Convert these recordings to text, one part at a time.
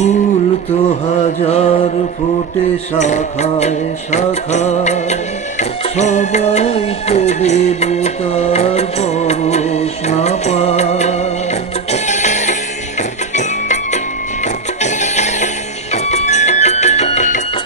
ফুল তো হাজার ফোটে শাখায় শাখায়, সবাই তো দেবতার পরশ না পায়।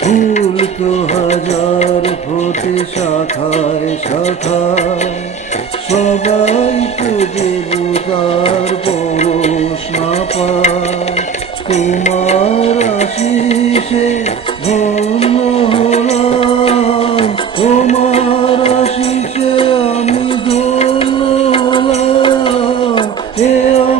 ফুল তো হাজার ফোটে শাখায় শাখায়, সবাই তো দেবতার